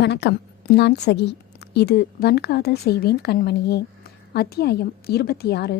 வணக்கம். நான் சகி. இது வன்காதல் செய்வேன் கண்மணியே. அத்தியாயம் 26.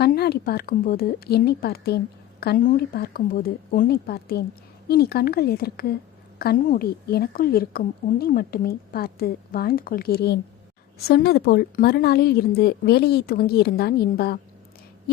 கண்ணாடி பார்க்கும்போது என்னை பார்த்தேன், கண்மூடி பார்க்கும்போது உன்னை பார்த்தேன். இனி கண்கள் எதற்கு? கண்மூடி எனக்குள் இருக்கும் உன்னை மட்டுமே பார்த்து வாழ்ந்து கொள்கிறேன். சொன்னது போல் மறுநாளில் இருந்து வேலையை துவங்கியிருந்தான் இன்பா.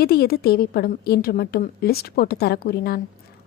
எது எது தேவைப்படும் என்று மட்டும் லிஸ்ட் போட்டு தர கூறினான்.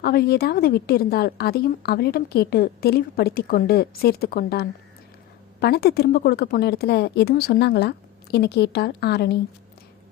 அவள் ஏதாவது விட்டிருந்தால் அதையும் அவளிடம் கேட்டு தெளிவுபடுத்தி கொண்டு சேர்த்து கொண்டான். பணத்தை திரும்ப கொடுக்க போன இடத்துல எதுவும் சொன்னாங்களா என கேட்டாள் ஆரணி.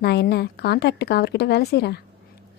நான் என்ன கான்ட்ராக்டுக்கு அவர்கிட்ட வேலை செய்கிறேன்?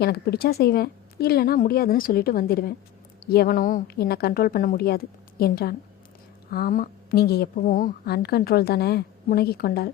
எனக்கு பிடிச்சா செய்வேன், இல்லைனா முடியாதுன்னு சொல்லிட்டு வந்துடுவேன். எவனோ என்னை கண்ட்ரோல் பண்ண முடியாது என்றான். ஆமாம், நீங்கள் எப்பவும் அன்கண்ட்ரோல் தானே முனகி கொண்டாள்.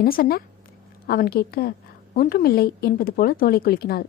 என்ன சொன்ன? அவன் கேட்க ஒன்றுமில்லை என்பது போல தோலை குலுக்கினாள்.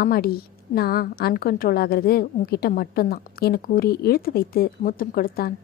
ஆமாடி, நான் அன்கண்ட்ரோல் ஆகிறது உன்கிட்ட மட்டும்தான் என கூறி இழுத்து வைத்து முத்தம் கொடுத்தான்.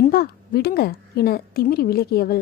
இன்பா விடுங்க என திமிரி விலகியவள்,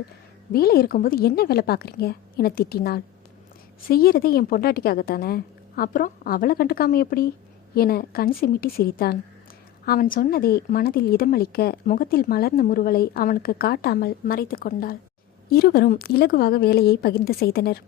வேலை இருக்கும்போது என்ன வேலை பார்க்குறீங்க என திட்டினாள். செய்யறதே என் பொண்டாட்டிக்காகத்தானே, அப்புறம் அவளை கண்டுக்காம எப்படி என கண் சிமிட்டி சிரித்தான். அவன் சொன்னதை மனதில் இதமளிக்க முகத்தில் மலர்ந்த முறுவலை அவனுக்கு காட்டாமல் மறைத்து கொண்டாள். இருவரும் இலகுவாக வேலையை பகிர்ந்து செய்தனர்.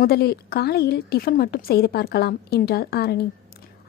முதலில் காலையில் டிஃபன் மட்டும் செய்து பார்க்கலாம் என்றாள் ஆரணி.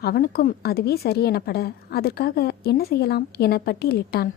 அவனுக்கும் அதுவே சரி எனப்பட அதற்காக என்ன செய்யலாம் என பட்டியலிட்டான்.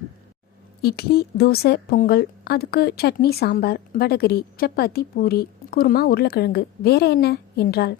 இட்லி, தோசை, பொங்கல், அதுக்கு சட்னி, சாம்பார், வடகரி, சப்பாத்தி, பூரி, குருமா, உருளைக்கிழங்கு, வேற என்ன என்றாள்.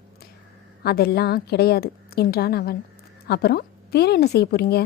அதெல்லாம் கிடையாது என்றான் அவன். அப்புறம் வேற என்ன செய்ய போறீங்க?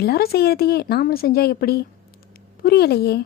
எல்லாரும் செய்யறதையே நாமளும் செஞ்சா எப்படி? புரியலையே.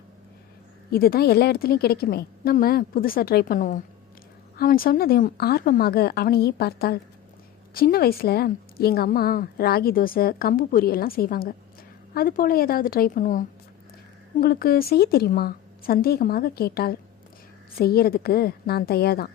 இதுதான் எல்லா இடத்துலையும் கிடைக்குமே, நம்ம புதுசாக ட்ரை பண்ணுவோம். அவன் சொன்னதும் ஆர்வமாக அவனையே பார்த்தாள். சின்ன வயசில் எங்கள் அம்மா ராகி தோசை, கம்பு பூரி எல்லாம் செய்வாங்க. அது போல் ஏதாவது ட்ரை பண்ணுவோம். உங்களுக்கு செய்ய தெரியுமா சந்தேகமாக கேட்டாள். செய்யறதுக்கு நான் தயார் தான்.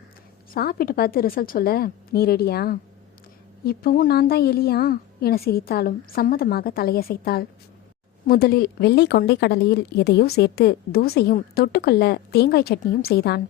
சாப்பிட்டு பார்த்து ரிசல்ட் சொல்ல நீ ரெடியா? இப்போவும் நான் தான் எலியா என சிரித்தாலும் சம்மதமாக தலையசைத்தாள். முதலில் வெள்ளை கொண்டை கடலையில் எதையோ சேர்த்து தோசையும் தொட்டுக்கொள்ள தேங்காய் சட்னியும் செய்தான்.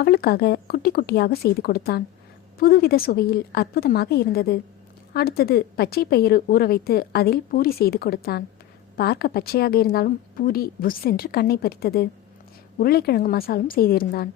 அவளுக்காக குட்டி குட்டியாக செய்து கொடுத்தான். புதுவித சுவையில் அற்புதமாக இருந்தது. அடுத்தது பச்சை பயிறு ஊற வைத்து அதில் பூரி செய்து கொடுத்தான். பார்க்க பச்சையாக இருந்தாலும் பூரி புஷ் என்று கண்ணை பறித்தது. உருளைக்கிழங்கு மசாலும் செய்திருந்தான்.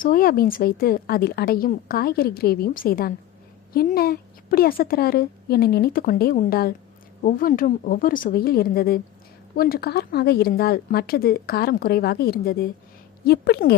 சோயா பீன்ஸ் வைத்து அதில் அடையும் காய்கறி கிரேவியும் செய்தான். என்ன இப்படி அசத்துறாரு என நினைத்து கொண்டே உண்டாள். ஒவ்வொன்றும் ஒவ்வொரு சுவையில் இருந்தது. ஒன்று காரமாக இருந்தால் மற்றது காரம் குறைவாக இருந்தது. எப்படிங்க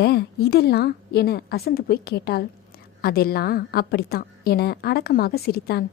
இதெல்லாம் என அசந்து போய் கேட்டாள். அதெல்லாம் அப்படித்தான் என அடக்கமாக சிரித்தான்.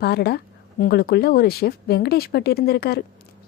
பாருடா, உங்களுக்குள்ள ஒரு ஷெஃப் வெங்கடேஷ் பட் இருந்திருக்காரு,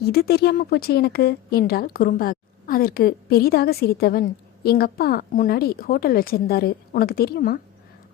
இது தெரியாம போச்சு எனக்கு என்றாள் குறும்பாக. அதற்கு பெரிதாக சிரித்தவன், எங்கப்பா முன்னாடி ஹோட்டல் வச்சிருந்தாரு, உனக்கு தெரியுமா?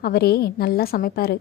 அவரே நல்லா சமைப்பாரு.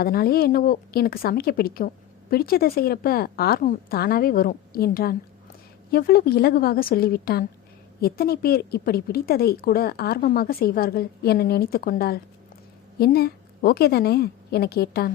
அதனாலே என்னவோ எனக்கு சமைக்க பிடிக்கும். பிடிச்சதை செய்கிறப்ப ஆர்வம் தானாவே வரும் என்றான். எவ்வளவு இலகுவாக சொல்லிவிட்டான். எத்தனை பேர் இப்படி பிடித்ததை கூட ஆர்வமாக செய்வார்கள் என நினைத்து கொண்டாள். என்ன ஓகே தானே என கேட்டான்.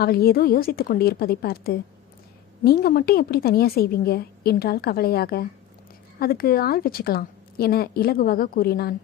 அவள் ஏதோ யோசித்து கொண்டிருப்பதை பார்த்து, நீங்கள் மட்டும் எப்படி தனியாக செய்வீங்க என்றாள் கவலையாக. அதுக்கு ஆள் வச்சுக்கலாம் என இலகுவாக கூறினான்.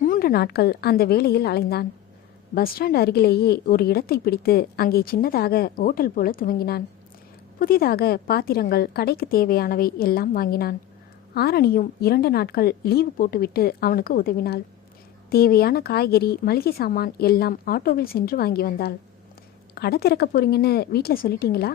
3 நாட்கள் அந்த வேலையில் அலைந்தான். பஸ் ஸ்டாண்ட் அருகிலேயே ஒரு இடத்தை பிடித்து அங்கே சின்னதாக ஹோட்டல் போல துவங்கினான். புதிதாக பாத்திரங்கள், கடைக்கு தேவையானவை எல்லாம் வாங்கினான். ஆரணியும் 2 நாட்கள் லீவு போட்டுவிட்டு அவனுக்கு உதவினாள். தேவையான காய்கறி, மளிகை சாமான் எல்லாம் ஆட்டோவில் சென்று வாங்கி வந்தாள். கடை திறக்க போறீங்கன்னு வீட்டில் சொல்லிட்டீங்களா?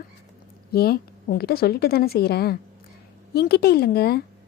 ஏன், உங்ககிட்ட சொல்லிட்டு தானே செய்கிறேன். என்கிட்ட இல்லைங்க,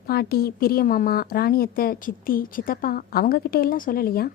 பாட்டி, பெரிய மாமா, ராணியத்தை, சித்தி, சித்தப்பா அவங்கக்கிட்ட எல்லாம் சொல்லலையா?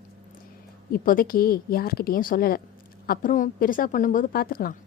இப்போதைக்கு யார்கிட்டையும் சொல்லலை. அப்புறம் பெருசாக பண்ணும்போது பார்த்துக்கலாம்.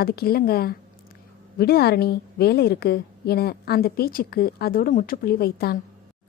அதுக்கு இல்லைங்க. விடு ஆரணி, வேலை இருக்கு என அந்த பேச்சுக்கு அதோடு முற்றுப்புள்ளி வைத்தான்.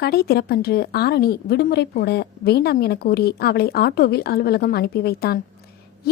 கடை திறப்பன்று ஆரணி விடுமுறை போட வேண்டாம் என கூறி அவளை ஆட்டோவில் அலுவலகம் அனுப்பி வைத்தான்.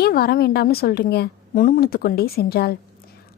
ஏன் வர வேண்டாம்னு சொல்றீங்க? முணுமுணுத்து கொண்டே சென்றாள்.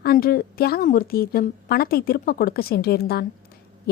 அன்று தியாகமூர்த்தியிடம் பணத்தை திருப்ப கொடுக்க சென்றிருந்தான்.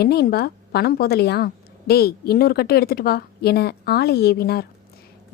என்ன என்பா, பணம் போதலையா? டேய், இன்னொரு கட்டு எடுத்துட்டு வா என ஆளை ஏவினார்.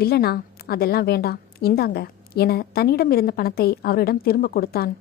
இல்லைண்ணா, அதெல்லாம் வேண்டாம், இந்தாங்க என தன்னிடம் இருந்த பணத்தை அவரிடம் திரும்ப கொடுத்தான்.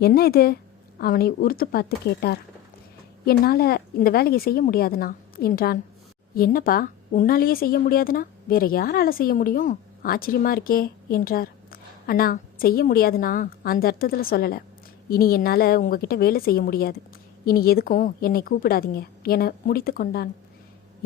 என்ன இது? அவனை உறுத்து பார்த்து கேட்டார். என்னால் இந்த வேலையை செய்ய முடியாதுண்ணா என்றான். என்னப்பா, உன்னாலேயே செய்ய முடியாதுண்ணா வேற யாரால செய்ய முடியும்? ஆச்சரியமா இருக்கே என்றார். அண்ணா, செய்ய முடியாதுண்ணா அந்த அர்த்தத்தில் சொல்லலை. இனி என்னால் உங்ககிட்ட வேலை செய்ய முடியாது. இனி எதுக்கும் என்னை கூப்பிடாதீங்க என முடித்து கொண்டான்.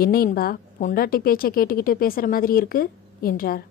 என்ன இன்பா, பொண்டாட்டி பேச்சை கேட்டுக்கிட்டு பேசுகிற மாதிரி இருக்கு என்றார்.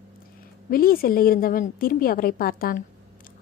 வெளியே செல்ல இருந்தவன் திரும்பி அவரை பார்த்தான்.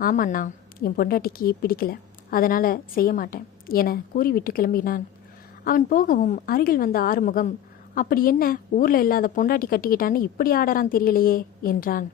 ஆமாண்ணா, என் பொண்டாட்டிக்கு பிடிக்கல, அதனால் செய்ய மாட்டேன் என கூறிவிட்டு கிளம்பினான். அவன் போகவும் அருகில் வந்த ஆறுமுகம், அப்படி என்ன ஊரில் இல்லாத பொண்டாட்டி கட்டிக்கிட்டான்னு இப்படி ஆடறான் தெரியலையே என்றான்.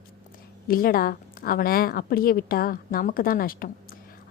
இல்லடா, அவனை அப்படியே விட்டா நமக்கு தான் நஷ்டம்.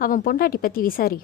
அவன் பொண்டாட்டி பற்றி விசாரி.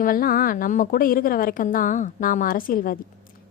இவெல்லாம் நம்ம கூட இருக்கிற வரைக்கும்தான் நாம் அரசியல்வாதி.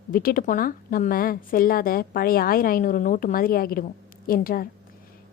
விட்டுட்டு போனால் நம்ம செல்லாத பழைய 1000-500 நோட்டு மாதிரி ஆகிடுவோம் என்றார்.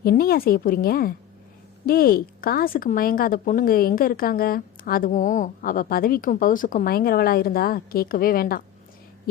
என்னையா செய்ய போகிறீங்க? டேய், காசுக்கு மயங்காத பொண்ணுங்க எங்கே இருக்காங்க? அதுவும் அவள் பதவிக்கும் பவுசுக்கும் மயங்குறவளாக இருந்தா கேட்கவே வேண்டாம்.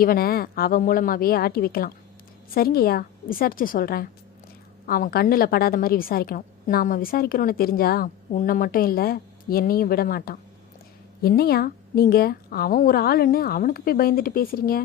இவனை அவன் மூலமாகவே ஆட்டி வைக்கலாம். சரிங்கய்யா, விசாரித்து சொல்கிறேன். அவன் கண்ணில் படாத மாதிரி விசாரிக்கணும். நாம் விசாரிக்கிறோன்னு தெரிஞ்சா உன்னை மட்டும் இல்லை, என்னையும் விட மாட்டான். என்னையா நீங்கள் அவன் ஒரு ஆளுன்னு அவனுக்கு போய் பயந்துட்டு பேசுகிறீங்க?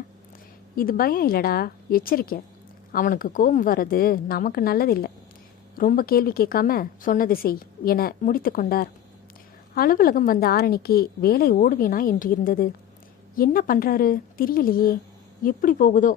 இது பயம் இல்லைடா, எச்சரிக்கை. அவனுக்கு கோபம் வர்றது நமக்கு நல்லதில்லை. ரொம்ப கேள்வி கேட்காம சொன்னது செய் என முடித்து கொண்டார். அலுவலகம் வந்த ஆரணிக்கு வேலை ஓடுவேனா என்று இருந்தது. என்ன பண்ணுறாரு தெரியலையே, எப்படி போகுதோ.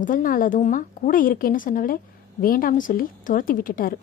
முதல் நாள் அதுவுமா கூட இருக்கேன்னு சொன்னவளே வேண்டாம்னு சொல்லி துரத்தி விட்டுட்டாரு.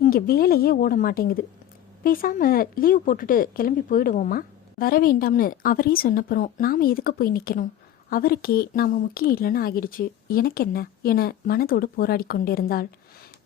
இங்கே வேலையே ஓட மாட்டேங்குது. பேசாமல் லீவ் போட்டுட்டு கிளம்பி போயிடுவோமா? வர வேண்டாம்னு அவரே சொன்னப்புறம் நாம் எதுக்கு போய் நிற்கணும்? அவருக்கே நாம் முக்கியம் இல்லைன்னு ஆகிடுச்சு, எனக்கு என்ன என மனதோடு போராடி கொண்டிருந்தாள்.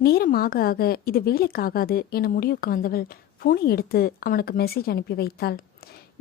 நேரம் ஆக ஆக இது வேலைக்காகாது என முடிவுக்கு வந்தவள் ஃபோனை எடுத்து அவனுக்கு மெசேஜ் அனுப்பி வைத்தாள்.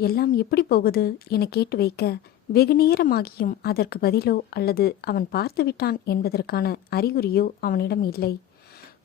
எல்லாம் எப்படி போகுது என கேட்டு வைக்க வெகு நேரமாகியும் அதற்கு பதிலோ அல்லது அவன் பார்த்து விட்டான் என்பதற்கான அறிகுறியோ அவனிடம் இல்லை.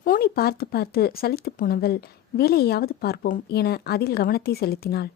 ஃபோனை பார்த்து பார்த்து சலித்து போனவள் வேலையாவது பார்ப்போம் என அதில் கவனத்தை செலுத்தினாள்.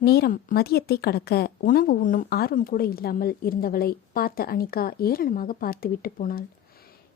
நேரம் மதியத்தை கடக்க உணவு உண்ணும் ஆர்வம் கூட இல்லாமல் இருந்தவளை பார்த்த அனிகா ஏளனமாக பார்த்துவிட்டு போனாள்.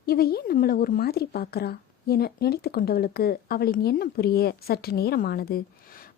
இவ ஏன் நம்மளை ஒரு மாதிரி பார்க்கறா என நினைத்து கொண்டவளுக்கு அவளின் எண்ணம் புரிய சற்று நேரமானது.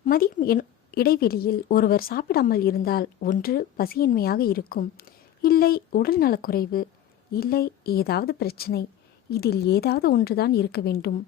மதியம் இடைவெளியில் ஒருவர் சாப்பிடாமல் இருந்தால் ஒன்று பசியின்மையாக இருக்கும், இல்லை உடல் நலக்குறைவு, இல்லை ஏதாவது பிரச்சனை. இதில் ஏதாவது ஒன்றுதான் இருக்க வேண்டும்.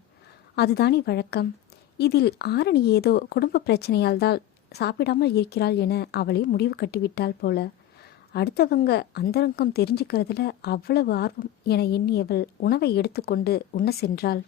அதுதானே வழக்கம். இதில் ஆரணி ஏதோ குடும்ப பிரச்சனையால் தான் சாப்பிடாமல் இருக்கிறாள் என அவளே முடிவு கட்டிவிட்டாள் போல. அடுத்தவங்க அந்தரங்கம் தெரிஞ்சுக்கிறதுல அவ்வளவு ஆர்வம் என எண்ணியவள் உணவை எடுத்துக்கொண்டு உண்ண சென்றாள்.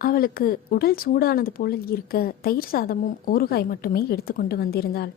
அவளுக்கு உடல் சூடானது போல இருக்க தயிர் சாதமும் ஊறுகாய் மட்டுமே எடுத்துக்கொண்டு வந்திருந்தாள்.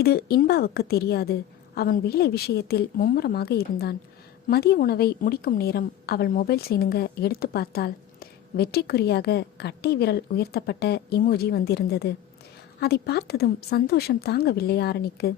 இது இன்பாவுக்கு தெரியாது. அவன் வேலை விஷயத்தில் மும்முரமாக இருந்தான். மதிய உணவை முடிக்கும் நேரம் அவள் மொபைல் சீனுங்க எடுத்து பார்த்தாள். வெற்றிக்குறியாக கட்டை விரல் உயர்த்தப்பட்ட இமோஜி வந்திருந்தது. அதை பார்த்ததும் சந்தோஷம் தாங்கவில்லை ஆரணிக்கு.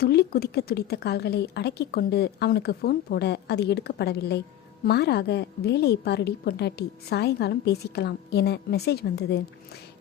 துள்ளி குதிக்க துடித்த கால்களை அடக்கி கொண்டு அவனுக்கு ஃபோன் போட அது எடுக்கப்படவில்லை. மாறாக வேலையை பாருடி பொண்டாட்டி, சாயங்காலம் பேசிக்கலாம் என மெசேஜ் வந்தது.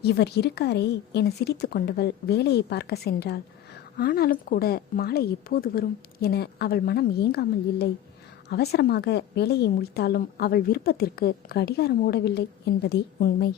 இவர் இருக்காரே என சிரித்து கொண்டவள் வேலையை பார்க்க சென்றாள். ஆனாலும் கூட மாலை எப்போது வரும் என அவள் மனம் ஏங்காமல் இல்லை. அவசரமாக வேலையை முடித்தாலும் அவள் விருப்பத்திற்கு கடிகாரம் ஓடவில்லை என்பதே உண்மை.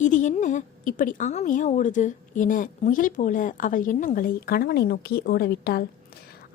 இது என்ன இப்படி ஆமையா ஓடுது என முயல் போல அவள் எண்ணங்களை கணவனை நோக்கி ஓடவிட்டாள்.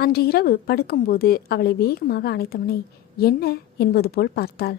அன்று இரவு படுக்கும்போது அவளை வேகமாக அணைத்தவனை என்ன என்பது போல் பார்த்தாள்.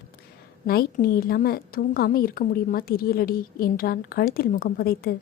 நைட் நீ இல்லாமல் தூங்காமல் இருக்க முடியுமா தெரியலடி என்றான் கழுத்தில் முகம் புதைத்து.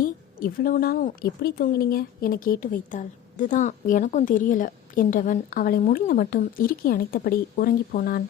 ஏன் இவ்வளவு நாளும் எப்படி தூங்கினீங்க என கேட்டு வைத்தாள். இதுதான் எனக்கும் தெரியல என்றவன் அவளை முடிந்த மட்டும் இறுக்கி அணைத்தபடி உறங்கி போனான்.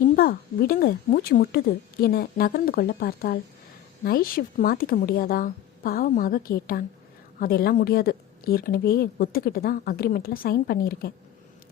இன்பா விடுங்க, மூச்சு முட்டுது என நகர்ந்து கொள்ள பார்த்தாள். நைட் ஷிஃப்ட் மாற்றிக்க முடியாதா பாவமாக கேட்டான். அதெல்லாம் முடியாது, ஏற்கனவே ஒத்துக்கிட்டு தான் அக்ரிமெண்ட்டில் சைன் பண்ணியிருக்கேன்.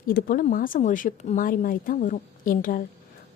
இது போல் மாதம் ஒரு ஷிஃப்ட் மாறி மாறி தான் வரும் என்றாள்.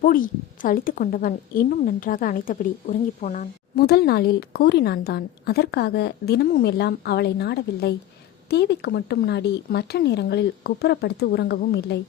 பொடி சலித்து கொண்டவன் இன்னும் நன்றாக அணைத்தபடி உறங்கி போனான். முதல் நாளில் கூறினான் தான். அதற்காக தினமும் எல்லாம் அவளை நாடவில்லை. தேவைக்கு மட்டும் நாடி மற்ற நேரங்களில் குப்புறப்படுத்தி உறங்கவும் இல்லை.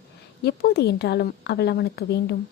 எப்போது என்றாலும் அவள் அவனுக்கு வேண்டும்.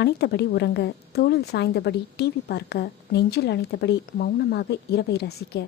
அணைத்தபடி உறங்க, தோளில் சாய்ந்தபடி டிவி பார்க்க, நெஞ்சில் அணைத்தபடி மௌனமாக இரவை ரசிக்க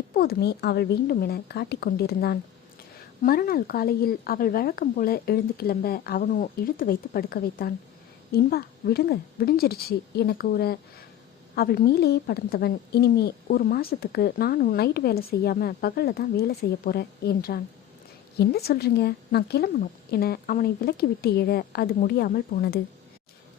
எப்போதுமே அவள் வேண்டும் என காட்டிக்கொண்டிருந்தான். மறுநாள் காலையில் அவள் வழக்கம் போல எழுந்து கிளம்ப அவனோ இழுத்து வைத்து படுக்க வைத்தான். இன்பா விடுங்க, விடிஞ்சிருச்சு எனக்கு ஒரு அவள் மீலேயே படர்ந்தவன். இனிமே ஒரு மாதத்துக்கு நானும் நைட் வேலை செய்யாமல் பகலில் தான் வேலை செய்ய போகிறேன் என்றான். என்ன சொல்கிறீங்க, நான் கிளம்பணும் என அவனை விலக்கி விட்டு எழ அது முடியாமல் போனது.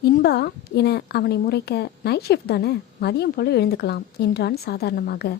இன்பா என அவனை முறைக்க, நைட் ஷிஃப்ட் தானே, மதியம் போல் எழுந்துக்கலாம் என்றான் சாதாரணமாக.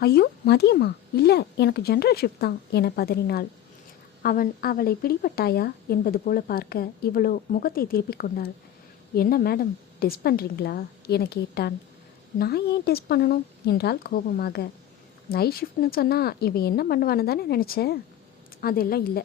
ஐயோ மதியமா? இல்லை எனக்கு ஜென்ரல் ஷிஃப்ட் தான் என பதறினாள். அவன் அவளை பிடிபட்டாயா என்பது போல பார்க்க இவளோ முகத்தை திருப்பிக் கொண்டாள். என்ன மேடம், டெஸ்ட் பண்ணுறீங்களா என கேட்டான். நான் ஏன் டெஸ்ட் பண்ணணும் என்றால் கோபமாக. நைட் ஷிஃப்ட்னு சொன்னால் இவன் என்ன பண்ணுவான்னு தானே நினச்சேன். அதெல்லாம் இல்லை.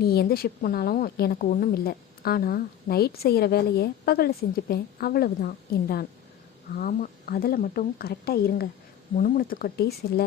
நீ எந்த ஷிஃப்ட் பண்ணாலும் எனக்கு ஒன்றும் இல்லை. ஆனால் நைட் செய்கிற வேலையை பகலில் செஞ்சுப்பேன், அவ்வளவுதான் என்றான். ஆமாம், அதில் மட்டும் கரெக்டாக இருங்க முணுமுணுத்துக்கொட்டே செல்ல.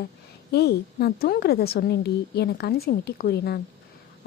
ஏய், நான் தூங்குறத சொன்னேன்டி என கண் சிமிட்டி கூறினான்.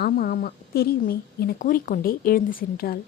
ஆமாம் ஆமாம் தெரியுமே என கூறிக்கொண்டே எழுந்து சென்றாள்.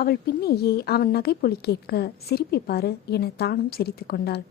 அவள் பின்னேயே அவன் நகைப்பொலி கேட்க சிரிப்பை பாரு என தானும் சிரித்து கொண்டாள்.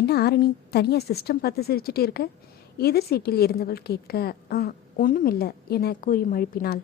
என்ன ஆரணி, தனியாக சிஸ்டம் பார்த்து சிரிச்சுட்டு இருக்க? எதிர் சீட்டில் இருந்தவள் கேட்க ஒன்றுமில்லை என கூறி மழுப்பினாள்.